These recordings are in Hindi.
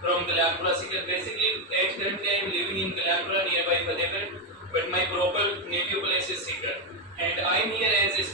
from Kalyapura. Basically, currently I am living in Kalyapura nearby Fatehgarh, but my proper native place is Sikar. And I am here as a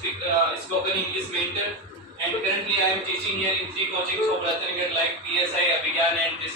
spoken English mentor. And currently I am teaching here in 3 coachings of Ratanagar like PSI, Abhigyan, and this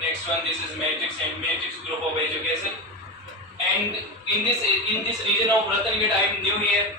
next one. This is Matrix and Matrix Group of Education. And in this region of Ratanagar, I am new here.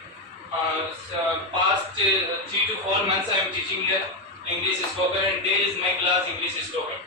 Past 3 to 4 months I am teaching here English spoken, and there is my class English spoken.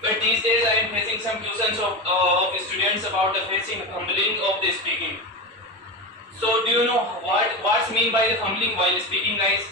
But these days I am facing some questions of students about the facing fumbling of the speaking. So do you know what's mean by the fumbling while speaking, guys?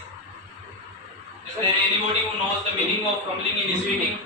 Is there anybody who knows the meaning of fumbling in speaking?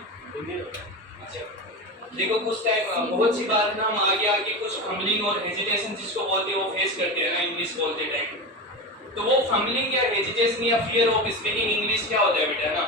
देखो कुछ टाइम बहुत सी बार ना हम आगे कुछ फंबलिंग और हेजिटेशन जिसको बोलते हैं वो फेस करते हैं ना इंग्लिश बोलते टाइम। तो वो फंबलिंग या हेजिटेशन या फियर ऑफ स्पीकिंग इंग्लिश क्या होता है बेटा ना,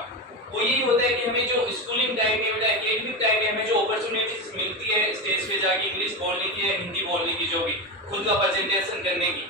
वो यही होता है कि हमें जो स्कूलिंग टाइम में बेटा एकेडमिक टाइम में हमें जो अपॉर्चुनिटीज मिलती है स्टेज पे जाके इंग्लिश बोलने की या हिंदी बोलने की, जो भी खुद का प्रेजेंटेशन करने की,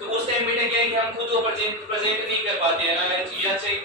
तो उस टाइम बेटा क्या है कि हम खुद को प्रेजेंट नहीं कर पाते हैं ना, या चाहे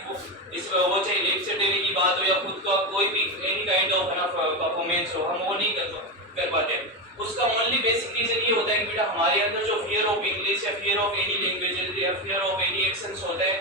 वो चाहे लेक्चर देने की बात हो या खुद का कोई भी एनी काइंड ऑफ ना परफॉर्मेंस हो, हम वो नहीं कर पाते हैं। उसका ओनली बेसिक रीजन ये होता है कि बेटा हमारे अंदर जो फियर ऑफ इंग्लिश या फियर ऑफ एनी लैंग्वेज या फियर ऑफ एनी एक्शंस होता है,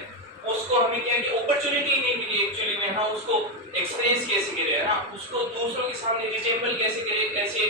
उसको हमें क्या है कि अपॉर्चुनिटी नहीं मिली एक्चुअली में ना, उसको एक्सपीरियंस कैसे करे है ना, उसको दूसरों के सामने रिजेंबल कैसे करे, ऐसी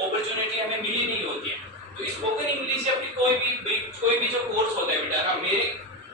अपॉर्चुनिटी हमें मिली नहीं होती है। तो स्पोकन इंग्लिश या फिर कोई भी जो कोर्स होता है बेटा ना, मेरे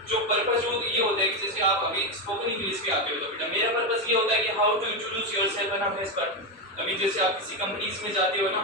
जो पर्पस जो ये होता है कि जैसे आप अभी स्पोकन इंग्लिश पे आते हो तो बेटा मेरा पर्पस ये होता है कि how to introduce yourself an face पर। अभी जैसे आप किसी कंपनीज में जाते हो ना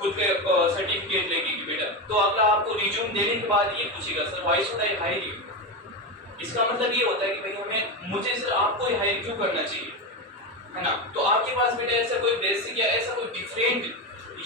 खुद के सर्टिफिकेट लेके कि बेटा, तो आपको रिज्यूम देने के बाद ये पूछेगा sir why should I hire you. इसका मतलब ये होता है कि भाई मुझे सर आपको हायर क्यों करना चाहिए, है ना। तो आपके पास बेटा ऐसा कोई बेसिक या ऐसा कोई डिफरेंट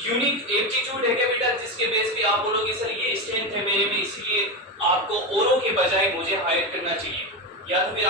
यूनिक एप्टीट्यूड है क्या बेटा, जिसके बेस पे आप बोलोगे सर ये स्ट्रेंथ है मेरे में इसलिए आपको औरों के बजाय मुझे हायर करना चाहिए। या तो फिर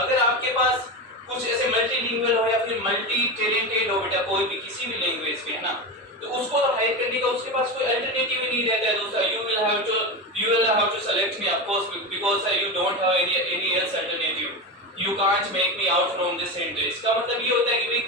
अगर आपके पास कुछ ऐसे मल्टीलिंगुअल हो या फिर मल्टी टैलेंटेड हो बेटा कोई भी किसी भी लैंग्वेज में, है ना, तो उसको हायर करने का उसके पास कोई अल्टरनेटिव ही नहीं रहता है दोस्तों। You will have to select me of course because you don't have any else alternative, you can't make me out from this centre. इसका मतलब ये होता है कि भाई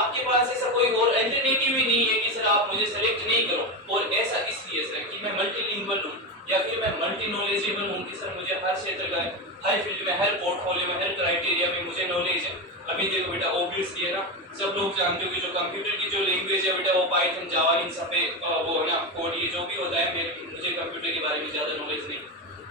आपके पास ऐसा कोई और अल्टरनेटिव ही नहीं है कि सर आप मुझे सेलेक्ट नहीं करो। और ऐसा इसलिए सर कि मैं मल्टीलिंगुअल हूं या फिर मैं मल्टी नॉलेजेबल हूं कि सर मुझे हर क्षेत्र का, हर फील्ड में, हर पोर्टफोलियो में, हर क्राइटेरिया में मुझे नॉलेज है। अभी देखो बेटा ऑब्वियसली है ना, सब लोग जानते हो कि जो कंप्यूटर की जो लैंग्वेज है बेटा वो पाइथन, जावा, इन सब पे वो है ना कोड, ये जो भी होता है मुझे कंप्यूटर के बारे में ज्यादा नॉलेज नहीं।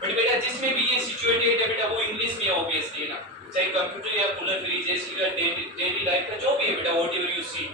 बट बेटा जिसमें भी ये सिचुएटेड है बेटा वो इंग्लिश में ऑब्वियसली है ना, चाहे कंप्यूटर या कूलर फ्रिज जैसी का डेली लाइफ का जो भी है बेटा व्हाट एवर यू सी,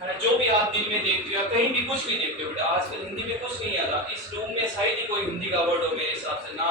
है ना, जो भी आप दिन में देखते हो या कहीं भी कुछ भी देखते हो बेटा, आजकल हिंदी में कुछ नहीं आता। इस रूम में शायद ही कोई हिंदी का वर्ड हो मेरे हिसाब से, ना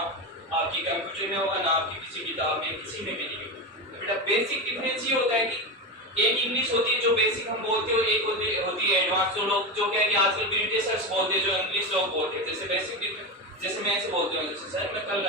आपकी कंप्यूटर में होगा ना आपकी किसी किताब में किसी में भी नहीं होगा। तो बेटा बेसिक डिफरेंस ये होता है कि एक इंग्लिश होती है जो बेसिक हम बोलते हो, एक होती है एडवांस। जो लोग जो क्या है कि आजकल ब्रिटिशर्स बोलते हैं जो इंग्लिश लोग बोलते हैं, जैसे बेसिक डिफरेंस, जैसे मैं ऐसे बोलते हूँ जैसे सर मैं कल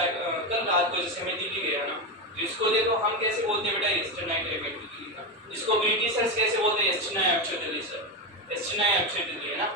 रात को जैसे मैं दिल्ली गया ना, इसको देखो हम कैसे बोलते हैं बेटा ईस्टर्न नाइट दिल्ली का, इसको ब्रिटिशर्स कैसे बोलते हैं eastern Delhi sir, eastern Delhi, है ना।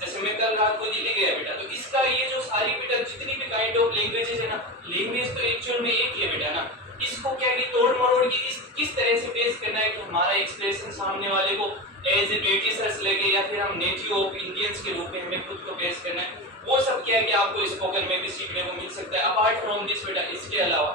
जैसे मैं कल रात को दिल्ली गया बेटा, तो इसका ये जो सारी बेटा जितनी भी काइंड ऑफ लैंग्वेजेस है ना, लैंग्वेज तो एक्चुअल में एक ही है बेटा ना, इसको क्या है कि तोड़ मरोड़ की किस तरह से पेश करना है कि हमारा एक्सप्रेशन सामने वाले को एज ए ब्रिटिशर्स लगे या फिर हम नेटिव ऑफ इंडियंस के रूप में हमें खुद को पेश करना है, वो सब क्या है कि आपको स्पोकन में भी सीखने को मिल सकता है। अपार्ट फ्रॉम दिस बेटा इसके अलावा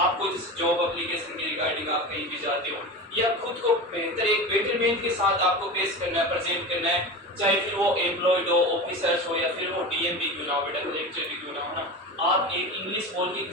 आपको जिस जॉब एप्लीकेशन के रिगार्डिंग आप कहीं भी जाते हो या खुद को बेहतर एक बेटरमेंट के साथ आपको पेश करना है, प्रेजेंट करना है, चाहे फिर वो एम्प्लॉयड हो, ऑफिसर्स हो या फिर वो डीएम भी क्यों ना हो बेटा, लेक्चर भी क्यों ना हो ना, आप एक इंग्लिश बोल के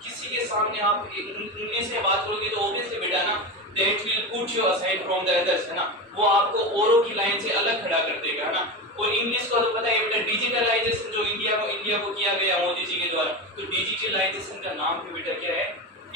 किसी के सामने आप इंग्लिश में बात करोगे तो ऑब्वियसली बेटा ना that will put you aside from the others, है ना, वो आपको औरों की लाइन से अलग खड़ा कर देगा, है ना। और इंग्लिश का तो पता है बेटा डिजिटलाइजेशन जो इंडिया को किया गया मोदी जी के द्वारा, तो डिजिटलाइजेशन का नाम भी बेटा क्या है,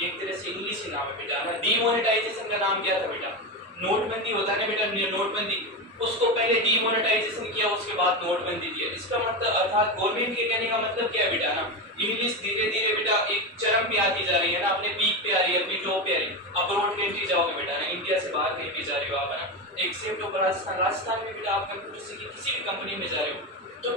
एक तरह से इंग्लिश ही नाम है बेटा ना। डीमोनेटाइजेशन का नाम क्या था बेटा, नोटबंदी होता है ना बेटा, नोटबंदी, उसको पहले डीमोनेटाइजेशन किया उसके बाद नोटबंदी किया। इसका मतलब अर्थात गवर्नमेंट के कहने का मतलब क्या है बेटा ना, इंग्लिश धीरे धीरे बेटा एक चरम पे आती जा रही है ना, अपने पीक पे आ रही है, अपनी टॉप पे आ रही है। अब्रॉड कंट्री जाओगे बेटा ना, इंडिया से बाहर कहीं भी जा रहे हो आप, है ना, एक्सेप्ट ऑफ राजस्थान में बेटा आप कंप्यूटर से किसी भी कंपनी में जा रहे हो तो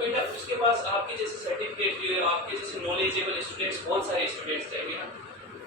बेटा उसके पास आपके जैसे सर्टिफिकेट, आपके जैसे नॉलेजेबल स्टूडेंट्स, बहुत सारे स्टूडेंट्स चाहिए ना,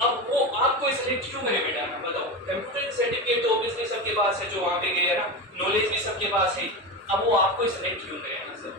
अब वो आपको सिलेक्ट क्यों करे बेटा ना बताओ। कंप्यूटर सर्टिफिकेट तो ऑब्वियसली सबके पास है जो वहाँ पे गए है ना, नॉलेज भी सबके पास है, अब वो आपको सिलेक्ट क्यों करे ना सर।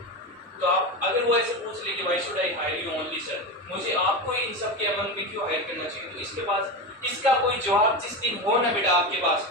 तो आप अगर वो ऐसे पूछ ले कि why should I hire you only sir, मुझे आपको ही इन सब के अमंग में क्यों हायर करना चाहिए, तो इसके पास इसका कोई जवाब जिस दिन हो ना बेटा आपके पास,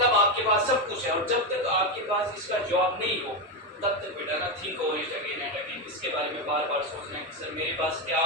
तब आपके पास सब कुछ है, और जब तक आपके पास इसका जवाब नहीं हो तब तक बेटा ना think over it again and again, इसके बारे में बार बार सोचना है कि सर मेरे पास क्या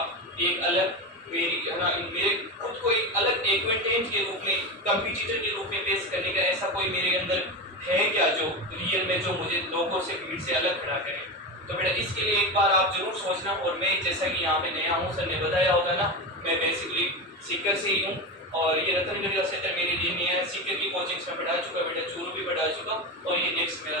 एक अलग मेरी है ना, मेरे खुद को एक अलग एक्वेंटेंट के रूप में, कंपटीटर के रूप में पेश करने का ऐसा कोई मेरे अंदर है क्या जो रियल में जो मुझे लोगों से भीड़ से अलग खड़ा करे। तो बेटा इसके लिए एक बार आप जरूर सोचना। और मैं जैसा कि यहाँ पे नया हूँ, सर ने बताया होगा ना, मैं बेसिकली सीकर से ही हूँ, और ये रतनगढ़ का सेंटर मेरे लिए नहीं है। सीकर की कोचिंग्स में पढ़ा चुका बेटा, चूरू भी पढ़ा चुका, और ये नेक्स्ट मेरा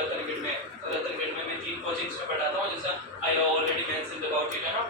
रतनगढ़ में मैं 3 कोचिंग्स में पढ़ाता हूँ, जैसा I have already mentioned about it है ना।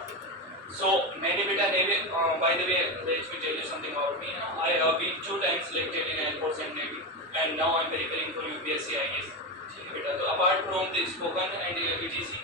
So मैंने बेटा navy, by the way, let me tell you something about me. I have been 2 times selected in Air Force and Navy, and now I'm preparing for UPSC IAS. ठीक है बेटा, तो apart from the spoken and VTC,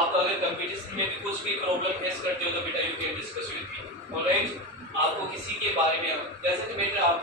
आप अगर कंपटीशन में भी कुछ भी प्रॉब्लम फेस करते हो तो बेटा you can discuss with me, alright. आपको किसी के बारे में, जैसे कि बेटा आप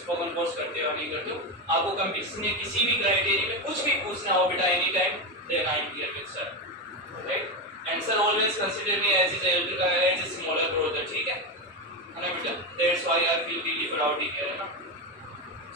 स्पोकन कोर्स करते हो नहीं करते हो, आपको कंपटीशन में किसी भी क्राइटेरिया में कुछ भी पूछना हो बेटा any time, then I am here with sir, right. And sir always consider me as a smaller brother, ठीक है ना बेटा, that's why I feel really proud here, है ना।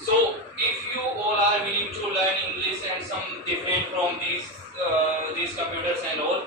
So if you all are willing to learn English and some different from these computers and all,